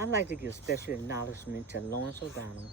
I'd like to give special acknowledgement to Lawrence O'Donnell,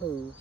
who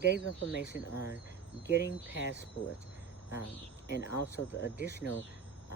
gave information on getting passports, um, and also the additional uh,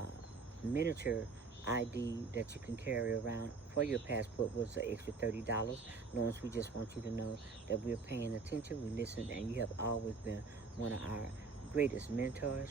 miniature ID that you can carry around for your passport was an extra $30. Lawrence, we just want you to know that we're paying attention, we listen, and you have always been one of our greatest mentors.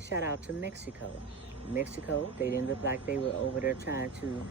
Shout out to Mexico. Mexico, they didn't look like they were over there trying to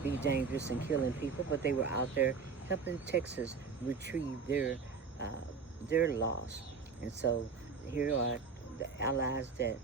be dangerous and killing people, but they were out there helping Texas retrieve their loss. And so here are the allies that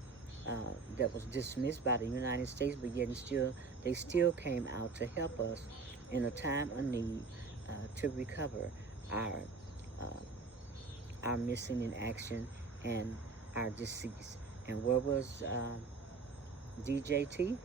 was dismissed by the United States, but yet and still they still came out to help us in a time of need, to recover our missing in action and our deceased. And where was DJT?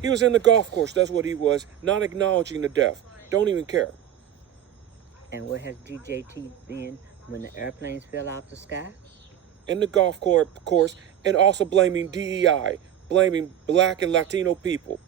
He was in the golf course. That's what he was. Not acknowledging the death. Don't even care. And where has DJT been when the airplanes fell out the sky? In the golf course, and also blaming DEI, blaming black and Latino people.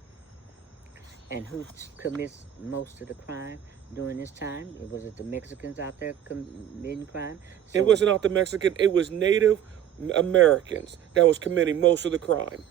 And who commits most of the crime during this time? Was it the Mexicans out there committing crime? So, it wasn't not the Mexican. It was Native Americans that was committing most of the crime.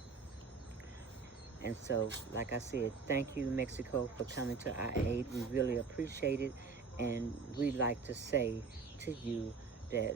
And so, like I said, thank you, Mexico, for coming to our aid. We really appreciate it. And we'd like to say to you that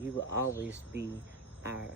you will always be our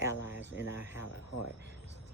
allies in our heart.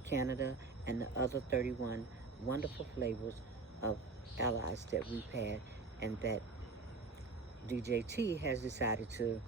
Canada and the other 31 wonderful flavors of allies that we've had, and that DJT has decided to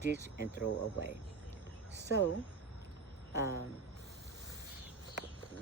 ditch and throw away. So,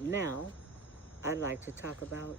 now I'd like to talk about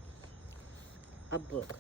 a book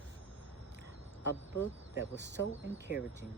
that was so encouraging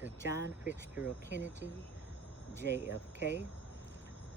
to John Fitzgerald Kennedy, JFK,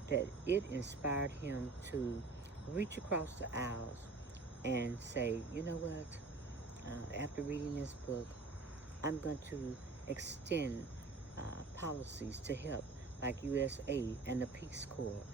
that it inspired him to reach across the aisles and say, you know what, after reading this book, I'm going to extend policies to help, like USAID and the Peace Corp.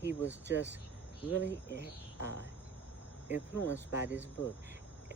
He was just really influenced by this book.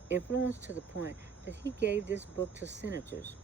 Influenced to the point that he gave this book to senators,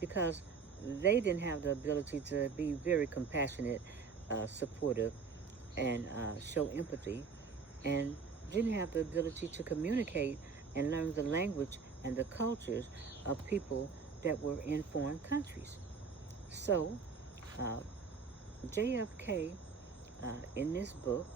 because they didn't have the ability to be very compassionate, supportive, and show empathy, and didn't have the ability to communicate and learn the language and the cultures of people that were in foreign countries. So, JFK, in this book,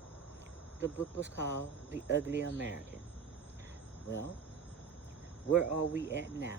the book was called The Ugly American. Well, where are we at now?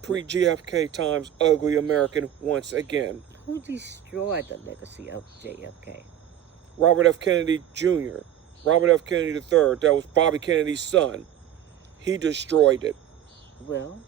Pre-JFK times, ugly American once again. Who destroyed the legacy of JFK? Robert F. Kennedy Jr., Robert F. Kennedy III, that was Bobby Kennedy's son. He destroyed it. Well,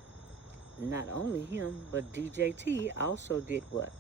not only him, but DJT also did what?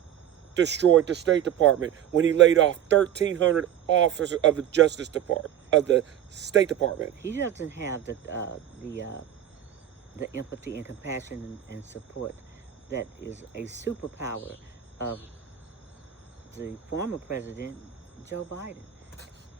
Destroyed the State Department when he laid off 1,300 officers of the Justice Department, of the State Department. He doesn't have the empathy and compassion and support that is a superpower of the former president, Joe Biden.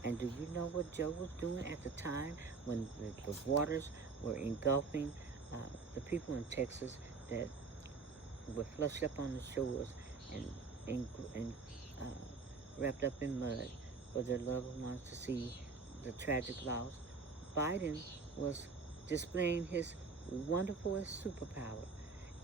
And do you know what Joe was doing at the time when the waters were engulfing the people in Texas that were flushed up on the shores and wrapped up in mud for their loved ones to see the tragic loss? Biden was displaying his wonderfulest superpower.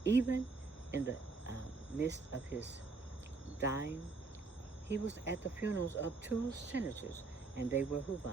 Even in the midst of his dying, he was at the funerals of 2 senators, and they were Hubon.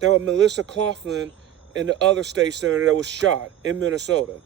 There was Melissa Coughlin and the other state senator that was shot in Minnesota.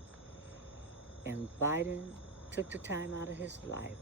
And Biden took the time out of his life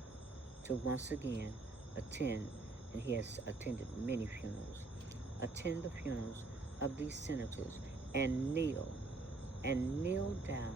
to once again attend, and he has attended many funerals, attend the funerals of these senators and kneel down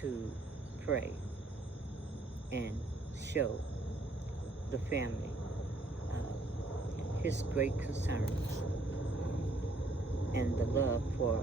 to pray and show the family his great concerns and the love for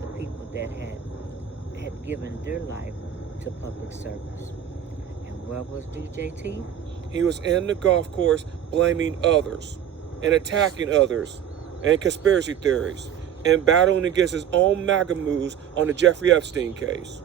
the people that had given their life to public service. And where was DJT? He was in the golf course blaming others and attacking others. and conspiracy theories, and battling against his own MAGA moves on the Jeffrey Epstein case.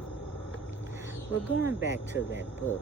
Well, going back to that book,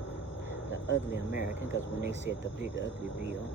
The Ugly American, because when they said the big ugly bill,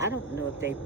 I don't know if they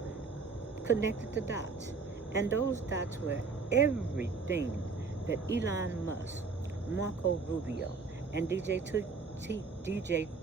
connected the dots. And those dots were everything that Elon Musk, Marco Rubio, and DJ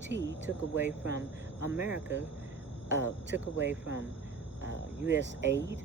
T took away from America, took away from U.S. aid,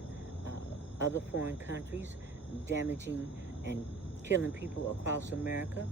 other foreign countries, damaging and killing people across America,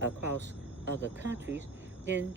across other countries. Then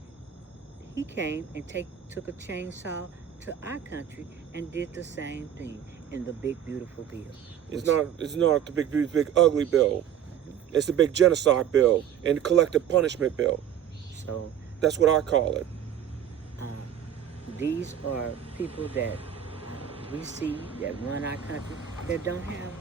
he came and took a chainsaw to our country and did the same thing in the big beautiful bill. It's not the big ugly bill. It's the big genocide bill and the collective punishment bill. So that's what I call it. These are people that we see that run our country that don't have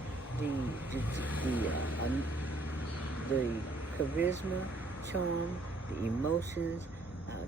the charisma, charm, the emotions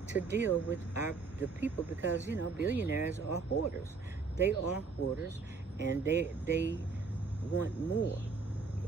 to deal with the people, because billionaires are hoarders. They are hoarders, and they want more.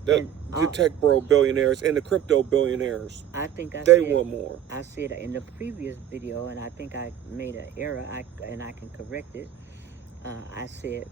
The tech bro billionaires and the crypto billionaires. I think they want more. I said in the previous video, and I think I made an error, and I can correct it. I said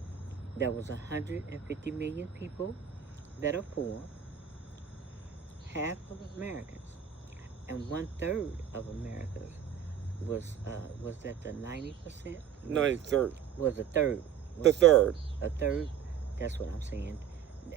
there was 150 million people that are poor, half of Americans, and 1/3 of Americans was that the 90%? 93rd. Was a third. The third. A third. That's what I'm saying,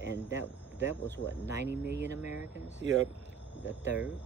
and that was what, 90 million Americans. Yep. The third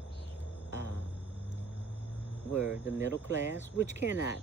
were the middle class, which cannot,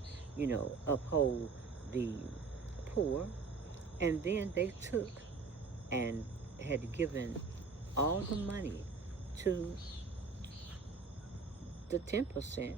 uphold the poor, and then they took and had given all the money to the 10%,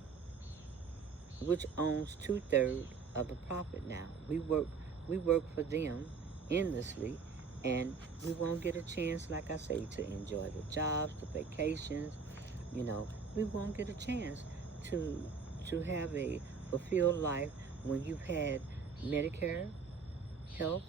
which owns 2/3 of the profit. Now we work for them endlessly, and we won't get a chance, like I say, to enjoy the jobs, the vacations. We won't get a chance to have a fulfilled life when you've had Medicare, health,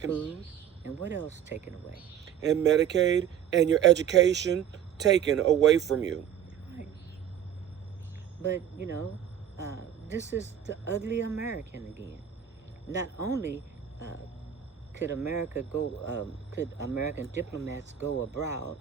food, and what else taken away? And Medicaid and your education taken away from you. Right. But, this is the ugly American again. Not only could American diplomats go abroad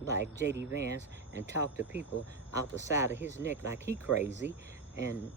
like J.D. Vance and talk to people out the side of his neck like he crazy, and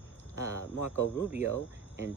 Marco Rubio, and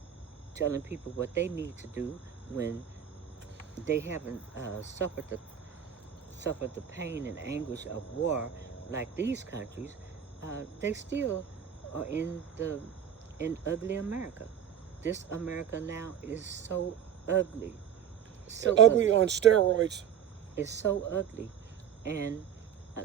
telling people what they need to do when they haven't suffered the pain and anguish of war like these countries. They still are in ugly America. This America now is so ugly. So ugly on steroids. It's so ugly. And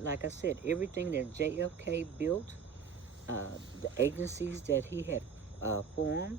like I said, everything that JFK built, the agencies that he had formed,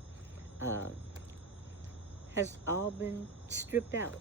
has all been stripped out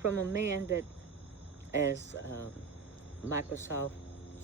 from a man that, as Microsoft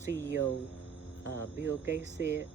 CEO Bill Gates said,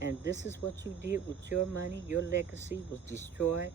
and this is what you did with your money. Your legacy was destroy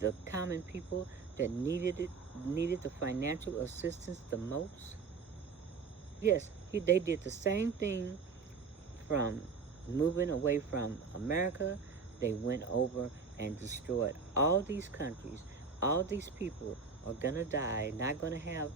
the common people that needed the financial assistance the most. Yes, they did the same thing from moving away from America. They went over and destroyed all these countries. All these people are gonna die, not gonna have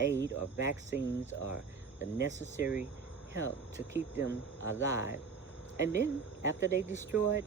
aid or vaccines or the necessary help to keep them alive. And then after they destroyed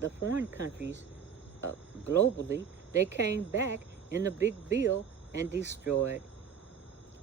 the foreign countries globally, they came back in the big bill and destroyed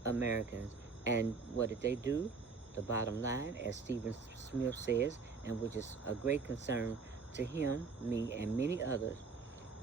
Americans. And what did they do? The bottom line, as Stephen Smith says, and which is a great concern to him, me, and many others,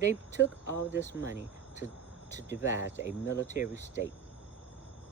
they took all this money to devise a military state.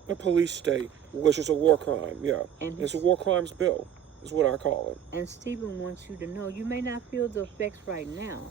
A police state, which is a war crime, yeah. And it's a war crimes bill, is what I call it. And Stephen wants you to know, you may not feel the effects right now,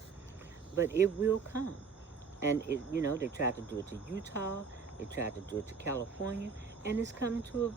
but it will come. And, they tried to do it to Utah, they tried to do it to California, and it's coming to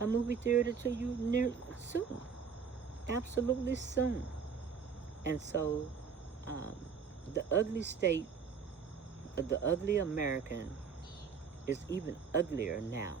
a movie theater to you soon. Absolutely soon. And so, the ugly state the ugly American is even uglier now.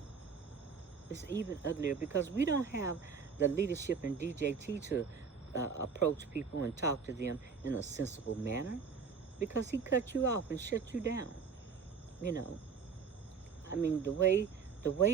It's even uglier because we don't have the leadership in DJT to approach people and talk to them in a sensible manner, because he cut you off and shut you down. You know, I mean, the way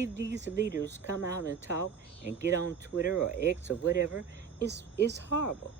these leaders come out and talk and get on Twitter or X or whatever is horrible.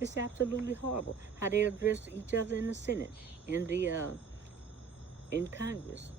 It's absolutely horrible. How they address each other in the Senate, in Congress,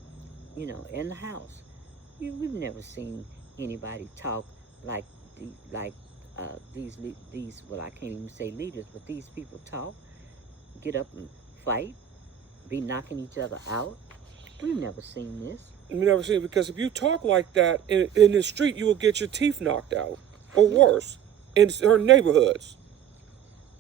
you know, in the House. We've never seen anybody talk like these. Well, I can't even say leaders, but these people talk, get up and fight, be knocking each other out. We've never seen this. We've never seen it, because if you talk like that in the street, you will get your teeth knocked out, or worse, in certain neighborhoods.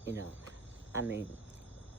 You know, I mean,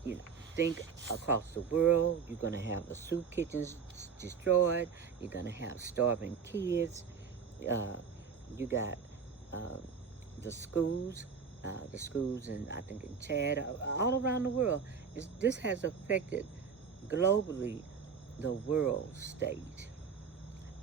you know, think across the world, you're going to have the soup kitchens destroyed. You're going to have starving kids. You got the schools in, I think, in Chad, all around the world. This has affected globally the world stage.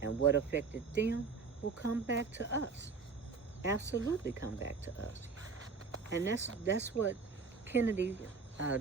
And what affected them will come back to us. Absolutely come back to us. And that's what Kennedy,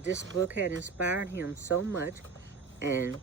this book had inspired him so much. And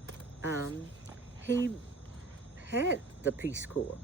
he had the Peace Corp.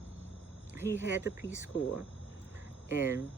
He had the Peace Corp. And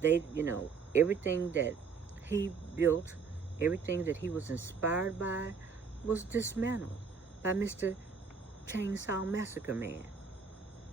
they, you know, everything that he built, everything that he was inspired by was dismantled by Mr. Chainsaw Massacre Man.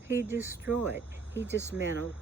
He destroyed, he dismantled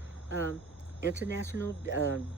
international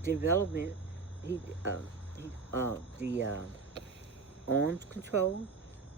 development, the arms control,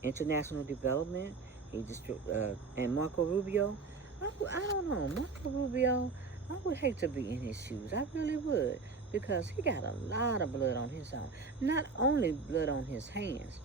international development. He destroyed, and Marco Rubio, I don't know, Marco Rubio, I would hate to be in his shoes. I really would, because he got a lot of blood on his arm. Not only blood on his hands.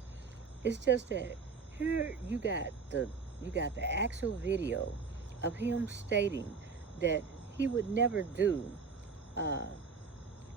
It's just that here you got the actual video of him stating that he would never do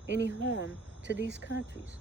any harm to these countries.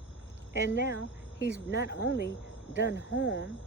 And now he's not only done harm,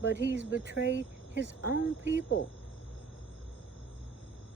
but he's betrayed his own people.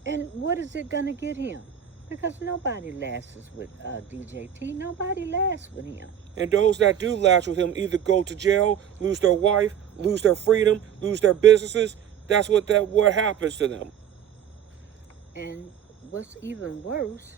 And what is it going to get him? Because nobody lasts with DJT. Nobody lasts with him. And those that do last with him either go to jail, lose their wife, lose their freedom, lose their businesses. That's what happens to them. And what's even worse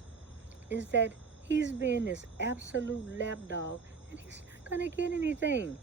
is that he's being this absolute lapdog, and he's not going to get anything.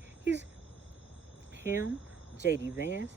Him, J.D. Vance,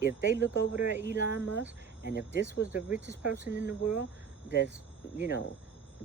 if they look over there at Elon Musk, and if this was the richest person in the world that's, you know,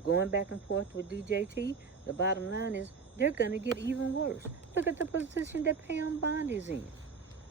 going back and forth with DJT, the bottom line is they're going to get even worse. Look at the position that Pam Bondi is in.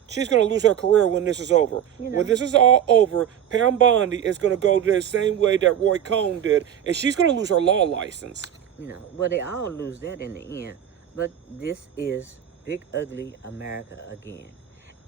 She's going to lose her career when this is over. You know, when this is all over, Pam Bondi is going to go the same way that Roy Cohn did, and she's going to lose her law license. You know, well, they all lose that in the end. But this is Big Ugly America again.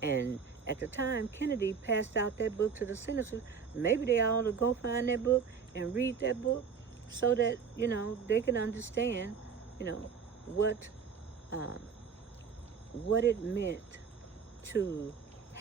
And at the time Kennedy passed out that book to the senators, maybe they ought to go find that book and read that book so that, you know, they can understand, you know, what it meant to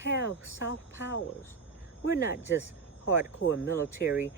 have soft powers. We're not just hardcore military,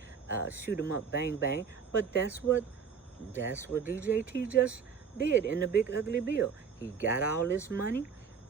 shoot 'em up, bang bang, but that's what DJT just did in the Big Ugly Bill. He got all this money,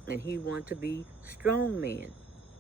and he wanted to be strong man,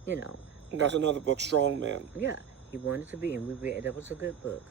you know. That's another book, Strong Man. Yeah, he wanted to be, and we read, that was a good book.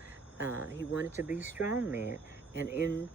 He wanted to be strong man, and in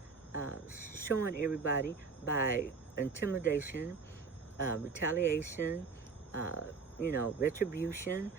showing everybody by intimidation, retaliation, you know, retribution,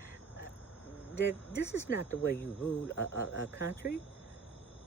that this is not the way you rule a country.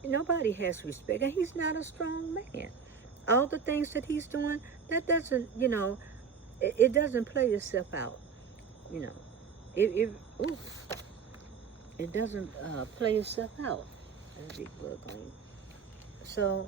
Nobody has respect, and he's not a strong man. All the things that he's doing, that doesn't, you know, it doesn't play itself out, you know. It doesn't play itself out. There's a big bug on you. So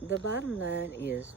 the bottom line is,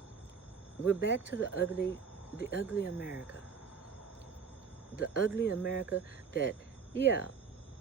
we're back to the ugly America. The ugly America that, yeah,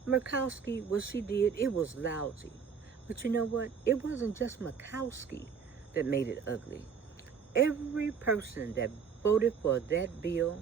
Murkowski, what she did, it was lousy. But you know what? It wasn't just Murkowski that made it ugly. Every person that voted for that bill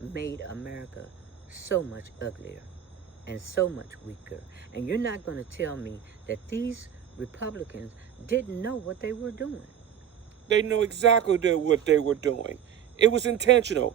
made America so much uglier and so much weaker. And you're not going to tell me that these Republicans didn't know what they were doing. They know exactly what they were doing. It was intentional.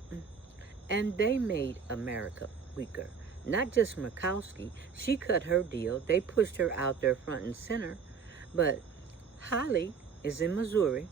And they made America weaker. Not just Murkowski. She cut her deal. They pushed her out there front and center. But Holly is in Missouri.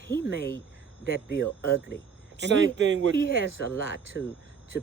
He made that bill ugly. And Same thing with... He has a lot to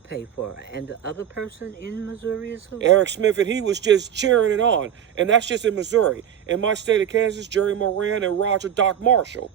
pay for. And the other person in Missouri is who? Eric Smith, and he was just cheering it on. And that's just in Missouri. In my state of Kansas, Jerry Moran and Roger Doc Marshall.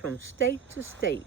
From state to state,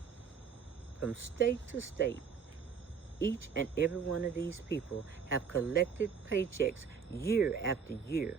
each and every one of these people have collected paychecks year after year.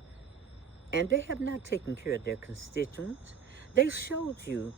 And they have not taken care of their constituents. They showed you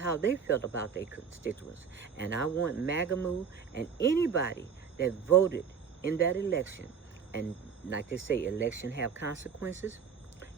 how they felt about their constituents. And I want Magamoo and anybody that voted in that election, and like they say, election have consequences.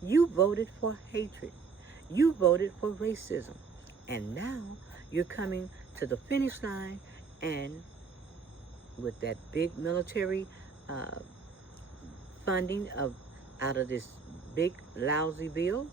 You voted for hatred. You voted for racism. And now you're coming to the finish line, and with that big military funding out of this big lousy bill,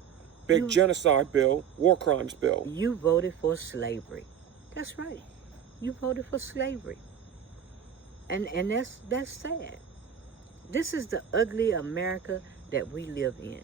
Big genocide bill, war crimes bill. You voted for slavery. That's right. You voted for slavery. And that's sad. This is the ugly America that we live in.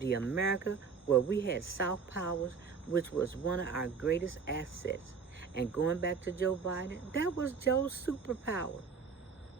The America where we had soft powers, which was one of our greatest assets. And going back to Joe Biden, that was Joe's superpower.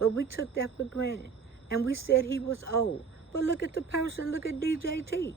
But we took that for granted. And we said he was old. But look at the person, look at DJT.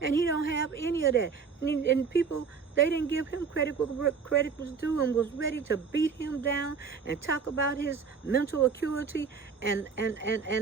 And he don't have any of that. And people, they didn't give him credit where credit was due, and was ready to beat him down and talk about his mental acuity. And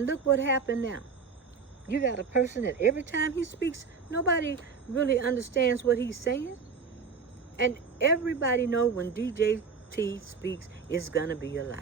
look what happened now. You got a person that every time he speaks, nobody really understands what he's saying. And everybody knows when DJT speaks, it's going to be a lie.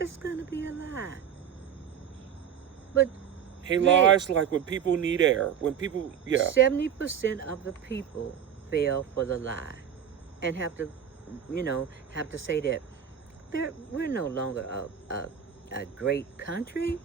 It's going to be a lie. But he lies like when people need air. When people, 70% of the people fail for the lie, and have to say that we're no longer a great country.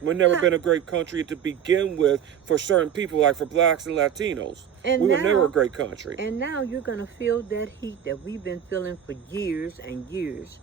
We've never been a great country to begin with for certain people, like for blacks and Latinos. And we were never a great country. And now you're going to feel that heat that we've been feeling for years and years.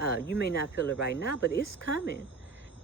You may not feel it right now, but it's coming.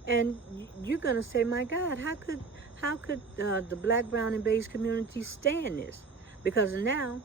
And you're going to say, my God, how could the black, brown, and beige community stand this? Because now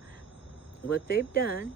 what they've done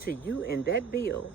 to you in that bill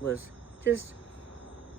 was just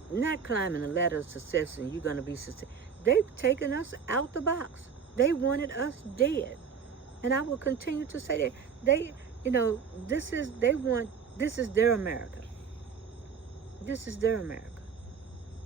not climbing the ladder of success and you're going to be successful. They've taken us out the box. They wanted us dead. And I will continue to say that this is their America. This is their America.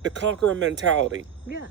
The conqueror mentality. Yeah.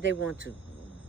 They want to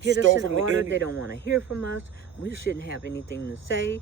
get us in order. They don't want to hear from us. We shouldn't have anything to say.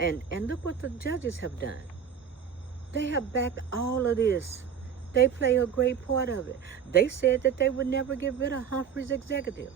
And look what the judges have done. They have backed all of this. They play a great part of it. They said that they would never get rid of Humphrey's executive.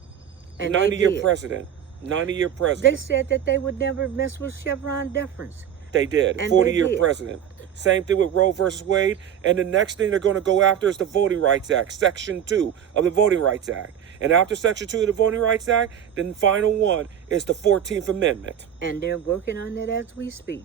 And 90-year president. 90-year president. They said that they would never mess with Chevron deference. They did. 40-year president. Same thing with Roe versus Wade. And the next thing they're going to go after is the Voting Rights Act, Section 2 of the Voting Rights Act. And after Section 2 of the Voting Rights Act, then the final one is the 14th Amendment. And they're working on that as we speak.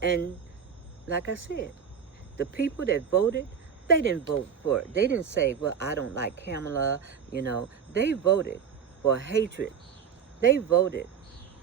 And like I said, the people that voted, they didn't vote for it. They didn't say, well, I don't like Kamala, They voted for hatred. They voted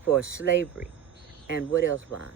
for slavery. And what else, Vaughn?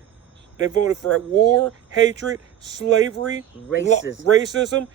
They voted for war, hatred, slavery, racism,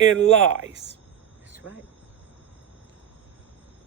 and lies. That's right.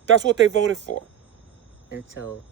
That's what they voted for. And so,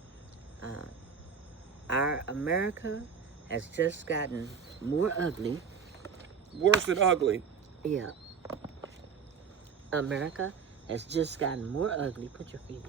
our America has just gotten more ugly. Worse than ugly. Yeah. America has just gotten more ugly. Put your feet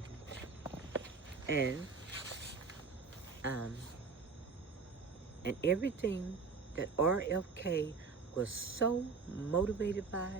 in. And everything that RFK was so motivated by,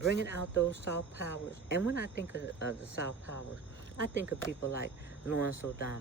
bringing out those soft powers. And when I think of the soft powers, I think of people like Lawrence O'Donnell,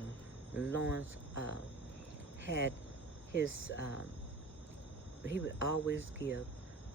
Lawrence had his, he would always give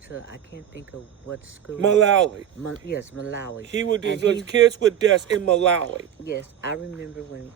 to, I can't think of what school. Malawi. Yes, Malawi. He would do kids with deaths in Malawi. Yes, I remember when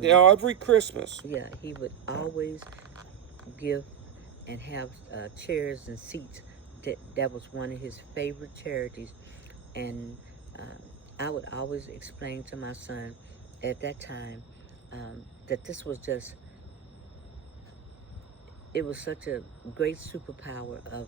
Now, every Christmas. yeah, he would always give and have chairs and seats. That was one of his favorite charities. And I would always explain to my son at that time that this was just, it was such a great superpower of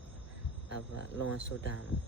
Lawrence O'Donnell.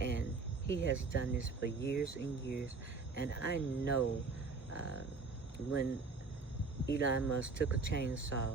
And he has done this for years and years. And I know when Elon Musk took a chainsaw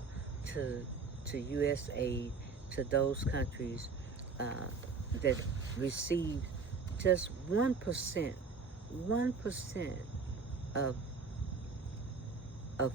to U.S. aid to those countries that received just 1% of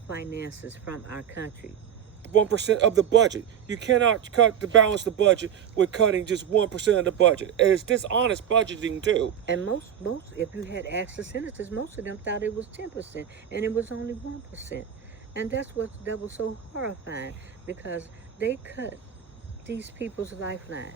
finances from our country. 1% of the budget. You cannot balance the budget with cutting just 1% of the budget. And it's dishonest budgeting too. And most, if you had asked the senators, most of them thought it was 10%, and it was only 1%. And that was so horrifying, because they cut these people's lifeline.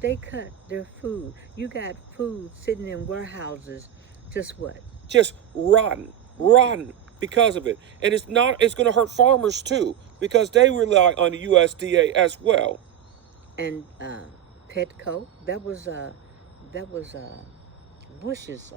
They cut their food. You got food sitting in warehouses, just what? Just rotten because of it. And it's going to hurt farmers too, because they rely on the USDA as well. And Petco, that was Bush's.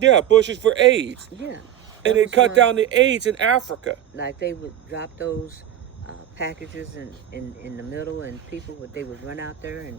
Yeah, Bush's for AIDS. Yeah. And it cut down the AIDS in Africa. Like they would drop those packages in the middle, and people would run out there and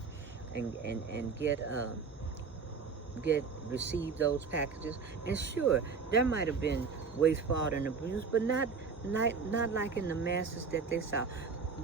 receive those packages. And sure, there might have been waste, fraud, and abuse, but not like in the masses that they saw.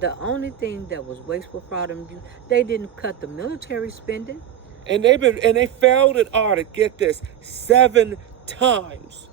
The only thing that was wasteful, fraud, and abuse, they didn't cut the military spending. And they failed at audit, get this, 7 times.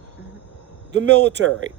The military.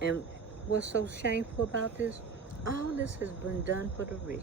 And what's so shameful about this? All this has been done for the rich.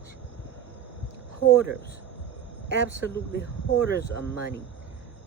Hoarders. Absolutely hoarders of money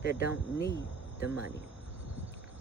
that don't need the money.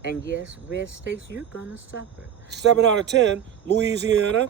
And yes, red states, you're going to suffer. 7 out of 10, Louisiana,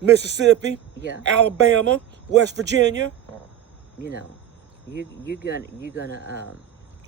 Mississippi, yeah, Alabama, West Virginia. You know, you're gonna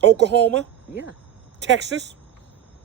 Oklahoma, yeah, Texas.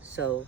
So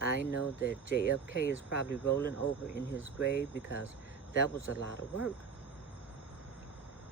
I know that JFK is probably rolling over in his grave, because that was a lot of work.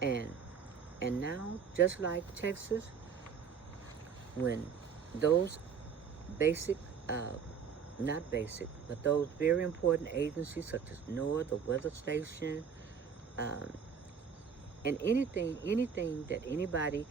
And now, just like Texas, when those basic, not basic, but those very important agencies such as NOAA, the weather station, and anything that anybody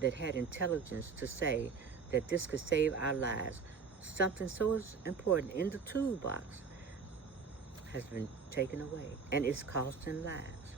that had intelligence to say that this could save our lives, something so important in the toolbox, has been taken away, and it's costing lives.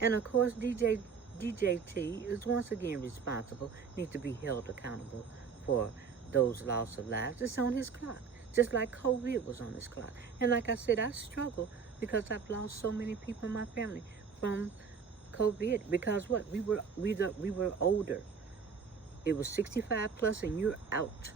And of course, DJT is once again responsible, needs to be held accountable for those loss of lives. It's on his clock, just like COVID was on his clock. And like I said, I struggle because I've lost so many people in my family from COVID, because what? We were older. It was 65 plus and you're out.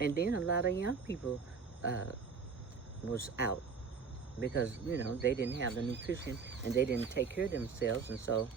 And then a lot of young people was out, because, you know, they didn't have the nutrition and they didn't take care of themselves. And so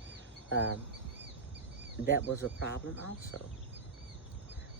that was a problem also.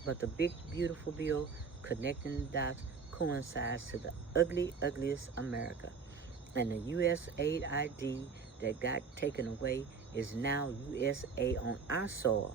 But the big, beautiful bill connecting the dots coincides to the ugliest America. And the U.S. aid ID that got taken away is now USA on our soil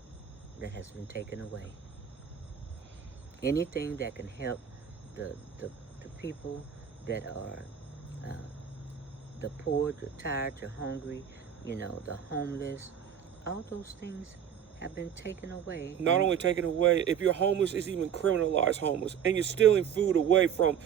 that has been taken away. Anything that can help the people that are the poor, the tired, the hungry, you know, the homeless, all those things have been taken away. Not only taken away, if you're homeless, it's even criminalized homeless. And you're stealing food away from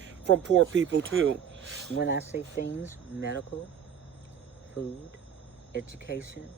poor people too. When I say things, medical, food, education,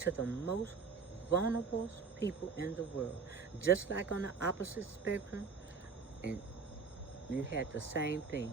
to the most vulnerable people in the world. Just like on the opposite spectrum, and you had the same thing.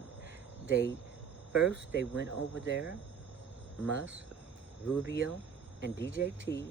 First they went over there, Musk, Rubio, and DJT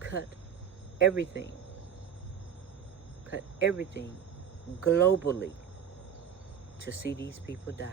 cut everything globally. to see these people die.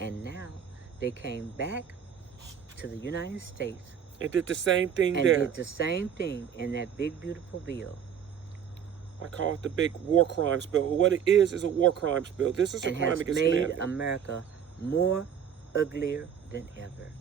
And now they came back to the United States It did the same thing and there. did the same thing in that big, beautiful bill. I call it the big war crimes bill. What it is a war crimes bill. This is a And crime has against made humanity. America more uglier than ever.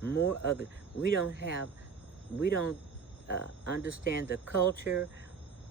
More ugly. We don't understand the culture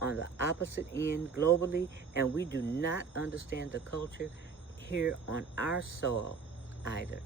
on the opposite end globally, and we do not understand the culture here on our soil either.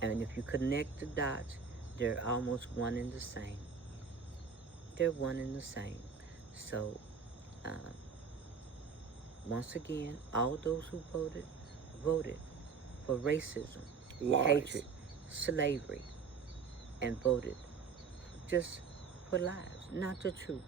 And if you connect the dots, they're almost one and the same. They're one and the same. So, once again, all those who voted for racism, Lies. hatred, slavery, and voted just for lies, not the truth.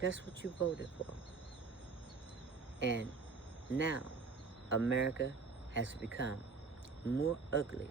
That's what you voted for. And now America has become more ugly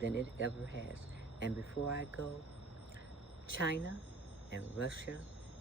than it ever has. And before I go, China and Russia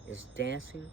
is dancing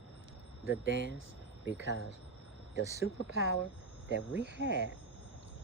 the dance because the superpower that we had,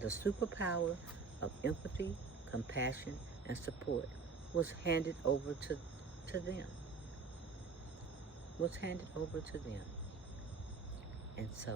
the superpower of empathy, compassion, and support was handed over to them. Was handed over to them. And so,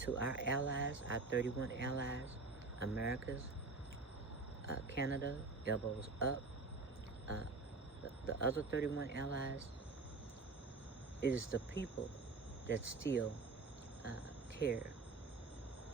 to our allies, our 31 allies, America's, Canada, elbows up, the other 31 allies, it is the people that still care.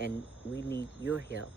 And we need your help.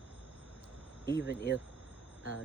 Even if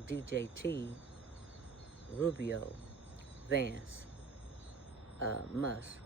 DJT, Rubio, Vance, Musk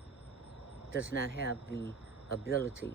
does not have the ability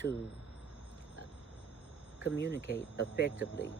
to communicate effectively,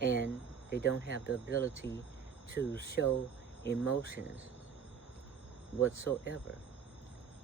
and they don't have the ability to show emotions whatsoever.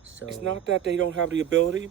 So It's not that they don't have the ability.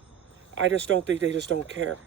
I just don't think they just don't care.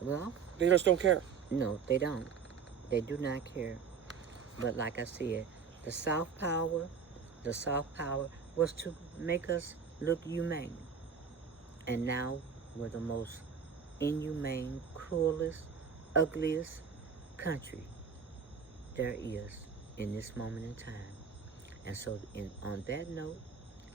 well, They just don't care. no, they don't. They do not care. But like I said, the soft power was to make us look humane. And now we're the most inhumane, cruelest, ugliest country there is in this moment in time. And so on that note,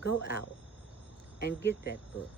go out and get that book.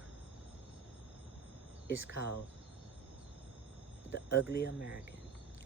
It's called The Ugly American.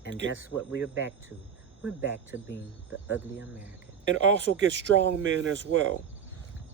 And that's what we're back to. We're back to being the ugly American. And also get strong men as well.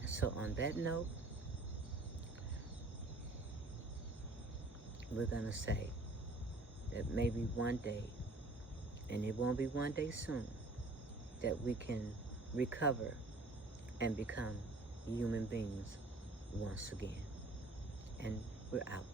So on that note, we're going to say that maybe one day, and it won't be one day soon, that we can recover and become human beings once again. And we're out.